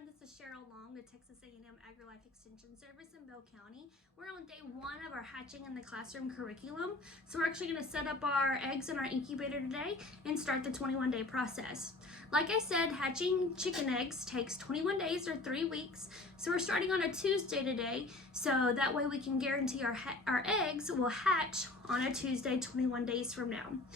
everyone, this is Cheryl Long, the Texas A&M AgriLife Extension Service in Bell County. We're on day 1 of our Hatching in the Classroom curriculum. So we're actually going to set up our eggs in our incubator today and start the 21-day process. Like I said, hatching chicken eggs takes 21 days or 3 weeks. So we're starting on a Tuesday today, so that way we can guarantee our eggs will hatch on a Tuesday 21 days from now.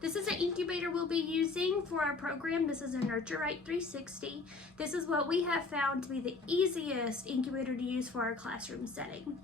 This is an incubator we'll be using for our program. This is a Nurture-Right 360. This is what we have found to be the easiest incubator to use for our classroom setting.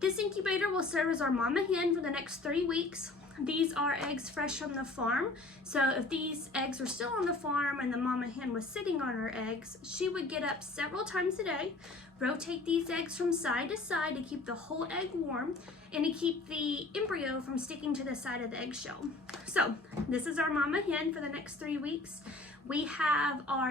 This incubator will serve as our mama hen for the next 3 weeks. These are eggs fresh from the farm, so if these eggs were still on the farm and the mama hen was sitting on her eggs, she would get up several times a day, rotate these eggs from side to side to keep the whole egg warm and to keep the embryo from sticking to the side of the eggshell. So this is our mama hen for the next 3 weeks. We have our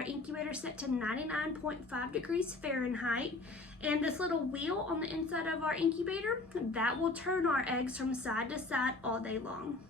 incubator set to 99.5 degrees Fahrenheit, and this little wheel on the inside of our incubator, that will turn our eggs from side to side all day long.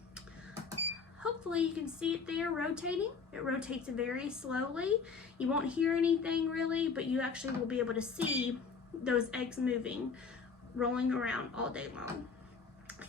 Hopefully you can see it there rotating. It rotates very slowly. You won't hear anything really, but you actually will be able to see those eggs moving, rolling around all day long.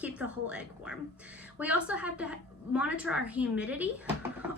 Keep the whole egg warm. We also have to monitor our humidity.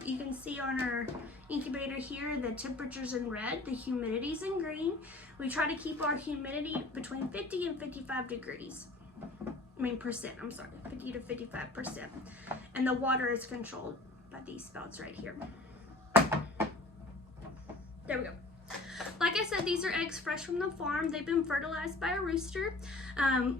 You can see on our incubator here, the temperature's in red, the humidity's in green. We try to keep our humidity between 50 and 55 degrees. Percent, I'm sorry, 50 to 55%. And the water is controlled by these spouts right here. There we go. Like I said, these are eggs fresh from the farm. They've been fertilized by a rooster.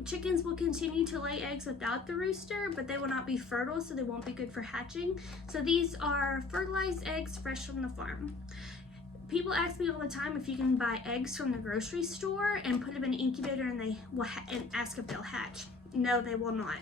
Chickens will continue to lay eggs without the rooster, but they will not be fertile, so they won't be good for hatching. So these are fertilized eggs fresh from the farm. People ask me all the time if you can buy eggs from the grocery store and put them in an incubator and and ask if they'll hatch. No, they will not.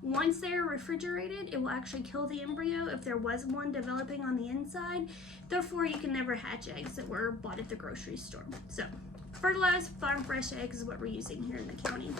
Once they're refrigerated, it will actually kill the embryo if there was one developing on the inside. Therefore, you can never hatch eggs that were bought at the grocery store. So, fertilized farm fresh eggs is what we're using here in the county.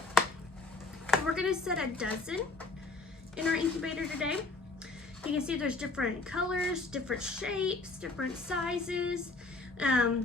We're going to set a dozen in our incubator today. You can see there's different colors, different shapes, different sizes.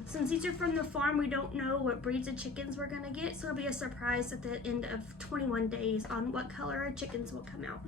Since these are from the farm, we don't know what breeds of chickens we're going to get, so it'll be a surprise at the end of 21 days on what color our chickens will come out.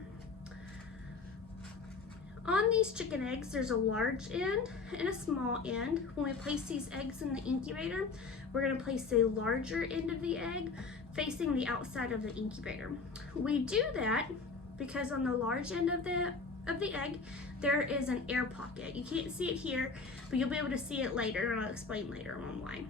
On these chicken eggs, there's a large end and a small end. When we place these eggs in the incubator, we're going to place the larger end of the egg facing the outside of the incubator. We do that because on the large end of the egg, there is an air pocket. You can't see it here, but you'll be able to see it later, and I'll explain later on why.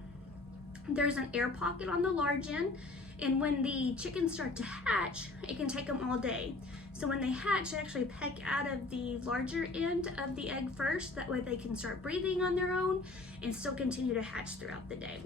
There's an air pocket on the large end, and when the chickens start to hatch, it can take them all day. So when they hatch, they actually peck out of the larger end of the egg first. That way they can start breathing on their own and still continue to hatch throughout the day.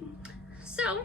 So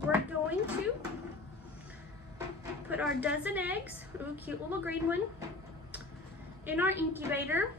we're going to put our dozen eggs, ooh, cute little green one, in our incubator,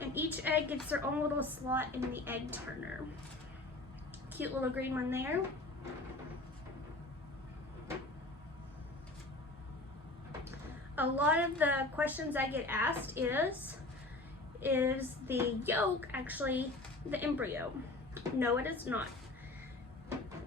and each egg gets their own little slot in the egg turner. Cute little green one there. A lot of the questions I get asked is the yolk actually the embryo? No, it is not.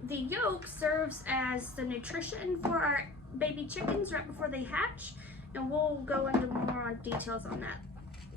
The yolk serves as the nutrition for our baby chickens right before they hatch, and we'll go into more details on that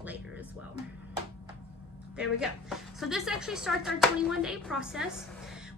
later as well. There we go. So this actually starts our 21-day process.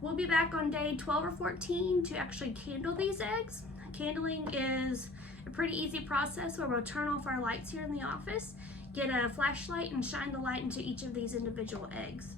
We'll be back on day 12 or 14 to actually candle these eggs. Candling is a pretty easy process where we'll turn off our lights here in the office, get a flashlight, and shine the light into each of these individual eggs.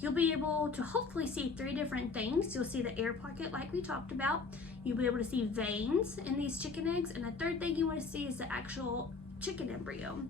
You'll be able to hopefully see 3 different things. You'll see the air pocket like we talked about. You'll be able to see veins in these chicken eggs. And the third thing you want to see is the actual chicken embryo.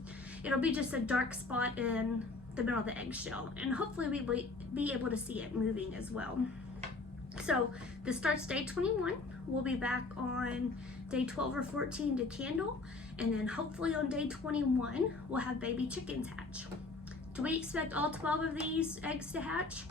It'll be just a dark spot in the middle of the eggshell. And hopefully we'll be able to see it moving as well. So this starts day 21. We'll be back on day 12 or 14 to candle. And then hopefully on day 21, we'll have baby chickens hatch. Do we expect all 12 of these eggs to hatch?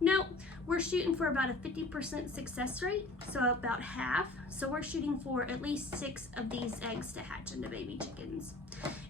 No, we're shooting for about a 50% success rate, so about half. So we're shooting for at least 6 of these eggs to hatch into baby chickens.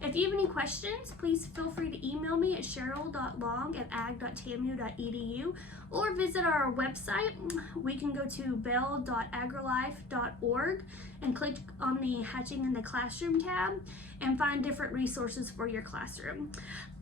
If you have any questions, please feel free to email me at cheryl.long@ag.tamu.edu or visit our website. We can go to bell.agrilife.org and click on the Hatching in the Classroom tab and find different resources for your classroom.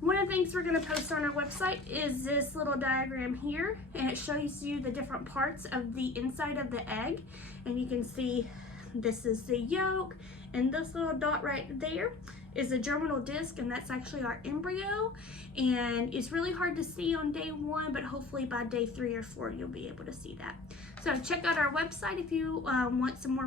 One of the things we're going to post on our website is this little diagram here, and it shows you the different parts of the inside of the egg. And you can see this is the yolk, and this little dot right there is a germinal disc, and that's actually our embryo. And it's really hard to see on day 1, but hopefully by day 3 or 4 you'll be able to see that. So check out our website if you want some more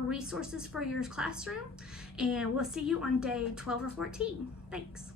resources for your classroom, and we'll see you on day 12 or 14. Thanks.